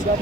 जय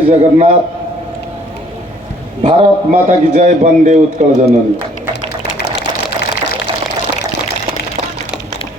जगन्नाथ। भारत माता की जय। वंदे उत्कल जननी।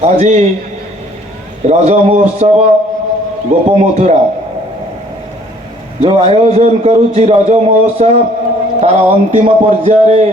आज रज महोत्सव गोप मथुरा जो आयोजन करुच्ची रज महोत्सव तार अंतिम पर्याय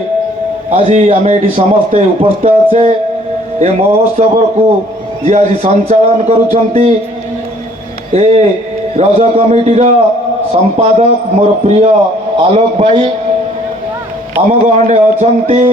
आज आम ये समस्ते उपस्थित अच्छे। ये महोत्सव को जी आज संचालन करुछंती ए रज कमिटीर संपादक मोर प्रिय आलोक भाई आम गहणे अछंती।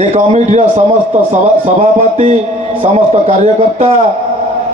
ए कमिटीर समस्त सभापति समस्त कार्यकर्ता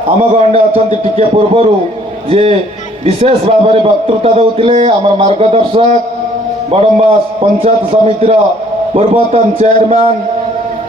आम गहणे अछंती। टिके पूर्वर जे विशेष भाव में वक्तृता देउथिले आम मार्गदर्शक बड़म्बा पंचायत समितिर पूर्वतन चेयरमैन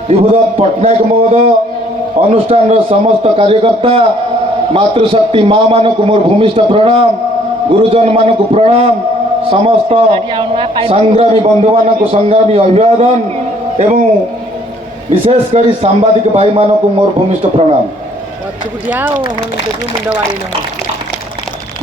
विभुदत्त पट्टनायक महोदय अनुष्ठान समस्त कार्यकर्ता मातृशक्ति माँ मानक मोर भूमिष्ठ प्रणाम गुरुजन मानक प्रणाम समस्त संग्रामी बंधु मानक संग्रामी अभिवादन एवं विशेषकर सांबादिक भाई मानक मोर भूमिष्ठ प्रणाम।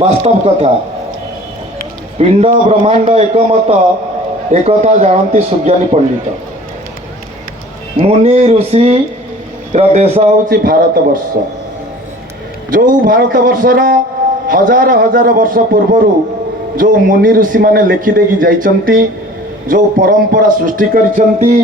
वास्तव कथा पिंड ब्रह्मांड एकमत एकता जानती सुज्ञानी पंडित मुनि ऋषि देश हूँ भारत वर्ष। जो भारत वर्षर हजार हजार वर्ष पूर्वर जो मुनि ऋषि माने लिखिदेकी जाइछंती जो परंपरा सृष्टि करिछंती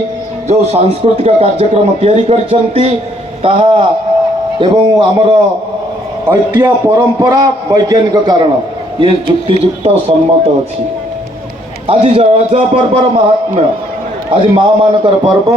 जो सांस्कृतिक कार्यक्रम तैयारी करिछंती ताहा एवं आमर ऐतिह्य परंपरा वैज्ञानिक कारण ये जुक्तियुक्त सम्मत अच्छी। आज रज पर्वर महात्म्य आज माँ मानकर पर्व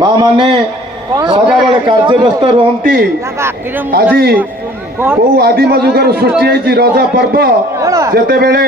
माँ माने सदा बेले कार्य व्यस्त रुहंती। आज कौ आदिम जुगर सृष्टि होती रज पर्व जेते बेले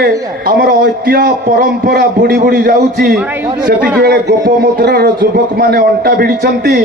आमर ऐतिह्य परंपरा बुड़ी बुड़ी जाउची सेतिकी बेले गोप मथुरार युवक माने अंटा भिड़िछंती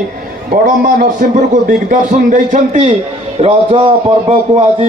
बड़म्बा नरसिंहपुर को दिग्दर्शन देइछंती। रज पर्व को आज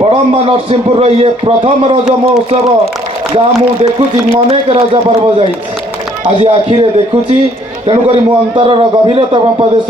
बड़म्बा नरसिंहपुर ये प्रथम रज महोत्सव जहाँ मु देखुची अनेक रज पर्व जाइछि आज आखिरे देखुची। तेणुक मु अंतरर गभीरतम प्रदेश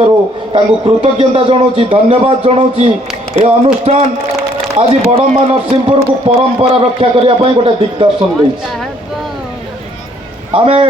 कृतज्ञता जनाऊँगी धन्यवाद जनाऊँगी। ये अनुष्ठान आज बड़म्बा नरसिंहपुर को परंपरा रक्षा करने गोटे दिग्दर्शन देछि। आमे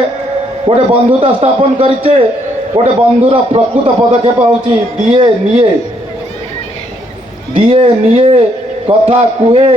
गोटे बंधुता स्थापन करिचे गोटे बंधुर प्रकृत पदक्षेप होची दिए निए कथा कुहे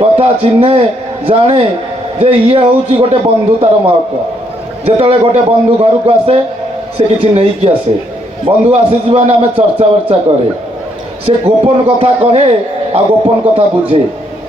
कथा चिन्हे जाने जे ये होची गोटे बंधुतार महत्व। जेतले गोटे बंधु घर को आसे से किसी नहीं कि आसे बंधु आसी माने आमे चर्चा वर्चा करे से गोपन कथा कहे आ गोपन कथा बुझे।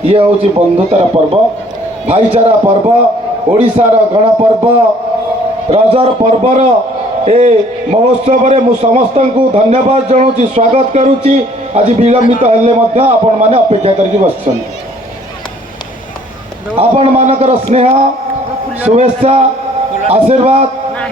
ये होची बंधुतार पर्व भाईचारा पर्व ओडिशार गण पर्व रजर पर्वर ए महोत्सव रे मु समस्त को धन्यवाद जनाऊँगी स्वागत करुच्ची। आज विलंबित हेले मध्य आपण माने अपेक्षा करके बसछन आपण मानकर स्नेह शुभेच्छा आशीर्वाद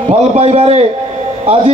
भल पाइबारे आज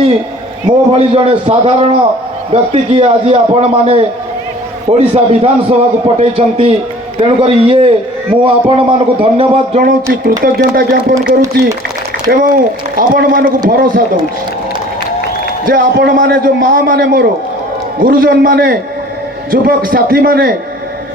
मो भली जड़े साधारण व्यक्ति की आज आपण माने ओडिशा विधानसभा को पठेइछंती। तेणुक ये मु आपण मान को धन्यवाद जनाऊँगी कृतज्ञता ज्ञापन करुच्ची एवं आपण मान को भरोसा दूँ जे आपण माने जो माँ माने मोर गुरुजन माने युवक साथी माने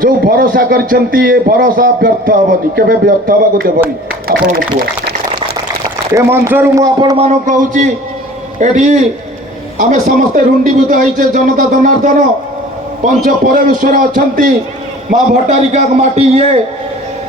जो भरोसा करिछंती ये भरोसा व्यर्थ हेबनी केबे व्यर्थ हवा को देबनी। आपण पुआ ए मंचरू मु आपण मान कहूची एठी आमे समस्त रुंडीभूत होइछे जनता जनार्दन पंच परमेश्वर अछंती माँ भट्टारिका माटी ये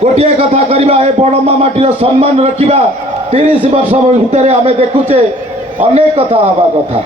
गोटे कथा करवा ए बड़म्बा माटीर सम्मान रखिबा 30 वर्ष भितर आमे देखुचे अनेक कथा हवा कथा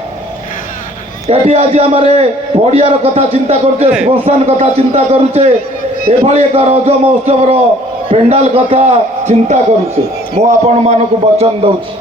एटी आज आमरे पड़ियार कथा चिंता करुचे श्मशान कथा चिंता करुचे एभली एक रज महोत्सव पेंडाल कथा चिंता करुचे। मु आपण मानक वचन दउची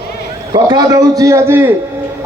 कथा दउची आज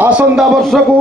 आसंता वर्ष को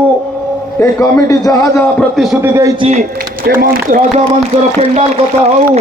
ए कमिटी जहाँ जहाँ प्रतिश्रुति देइची ए रज मंचर पेंडाल कथा हो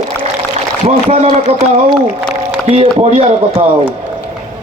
श्मशान कथा हो कि ए पड़ियार कथा हो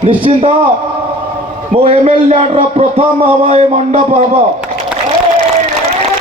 निश्चिंत मो एमएलए प्रथम हम ए मंडप हम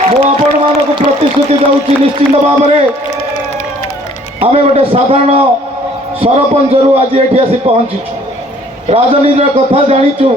मु आपण मानक प्रतिश्रुति दउची निश्चिंत भाव में आमे गोटे साधारण सरपंच आज ये आसी पहुँचीचु राजनीतिर कथा जाचु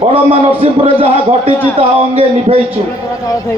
बड़म्मा नरसिंहपुर जहाँ घटी अंगे निभेचु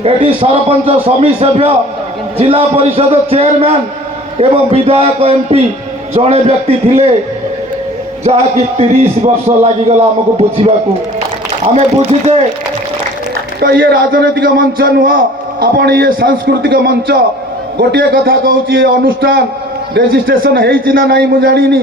एटी सरपंच समिति सभ्य जिला परिषद चेयरमैन एवं विधायक एमपी जड़े व्यक्ति थिले जहाँकि 30 वर्ष लगिगला आमको बुझा आम बुझीचे तो ये राजनैतिक मंच नुह आपण ये सांस्कृतिक मंच गोटे कथा कहूँ ये अनुष्ठान रेजिस्ट्रेशन होती ना नहीं मुझे जानी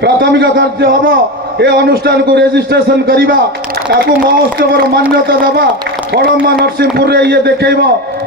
प्राथमिक कार्य हम ये अनुष्ठान को रेजिस्ट्रेशन करवा ताकू महोत्सव मान्यता दबा बड़म्मा नरसिंहपुर रे ये देखब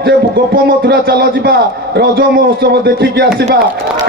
जे गोप मथुरा चल जा रज महोत्सव देखिकी आसवा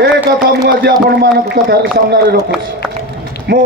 ए कथा मुझे आपण मान कथा सामने रखुची मु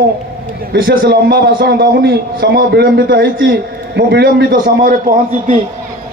विशेष लंबा भाषण दौनी समय विलंबित होती मु विलंबित समय पहुँची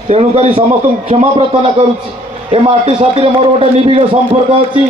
तेणुक समस्त क्षमा प्रार्थना करुच्ची ए माटी साथी मोर गोटे निबिड़ संपर्क अच्छी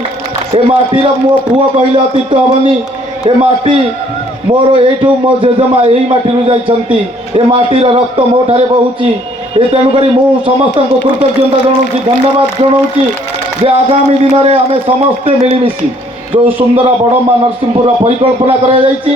ए माटीर मो पुओ कहले अतीत हेनी ए माटी मोर यू मो जेजेमा यही माटी जाइछंती ए माटीर रक्त मो ठारे बहुची ए तेणुक मु समस्त को कृतज्ञता जनाऊँ धन्यवाद जनाऊँ जे आगामी दिन में आम समस्ते मिलमिशि जो सुंदर बड़म्मा नरसिंहपुर परिकल्पना कराई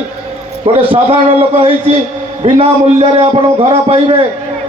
गोटे साधारण लोक होती बिना मूल्य आपण घर पाइबे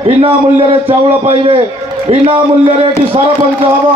बिना मूल्य चाउल पाइबे बिना मूल्य सरपंच हम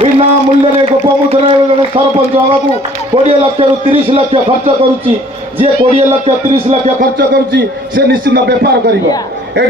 बिना मूल्य गोपमुद्रा जड़े सरपंच हवा को 20 लाख रु 30 लाख खर्च करुच्ची जी 20 लाख 30 लाख खर्च करुच्ची से निश्चिंत बेपार कर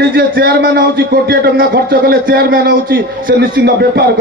जी चेयरमैन हूँ कोटिए टंका खर्च कले चेयरमैन हूँ से निश्चिंत बेपार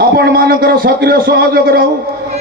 आपण मानकर सक्रिय सहयोग रहू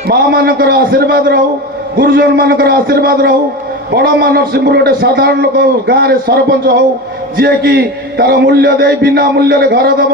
माँ मानकर आशीर्वाद रहू गुरुजन मानकर आशीर्वाद रहू बड़म्मा नरसिंहपुर गोटे साधारण लोक गाँव में सरपंच हो जी कि तार मूल्य दे बिना मूल्य घर दब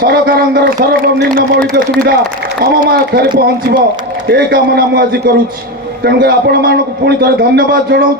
सरकार सर्वनिम्न मौलिक सुविधा आम पाखे पहुँचब ये कामना मुझे करुच्ची तेणुकर आपण मानक पुणी थे धन्यवाद जनाऊँ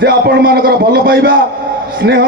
जे आपण मानकर भल पाइबा स्नेह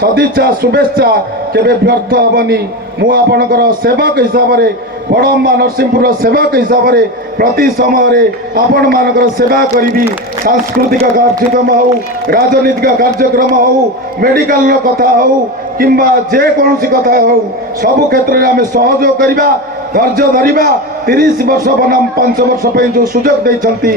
सदिच्छा शुभेच्छा केबे व्यर्थ हेनी मु आपणकर सेवक हिसाब से बड़म्मा नरसिंहपुर सेवक हिसाब से प्रति समय आपण मानकर सेवा करी सांस्कृतिक कार्यक्रम हो राजनीतिक कार्यक्रम हो मेडिकल कथा हो किंबा जेकोसी कथा हो सबु क्षेत्र में आम सहयोग करवा धैर्य धरवा 30 वर्ष बनाम 5 वर्ष पर जो सुजोग देते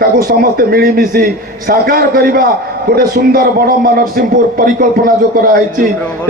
ताकू समस्ते मिलमिशि साकार करवा गोटे सुंदर बड़म्मा नरसिंहपुर परिकल्पना जो कराई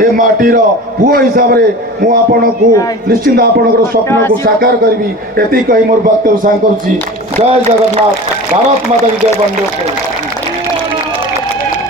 ए माटीर पुओ हिसाब से मुझे निश्चिंत आपणकर स्वप्न को साकार करी एति कही मोर वक्तव्य सांग करुच्ची जय जगन्नाथ भारत माता की जय बंदे।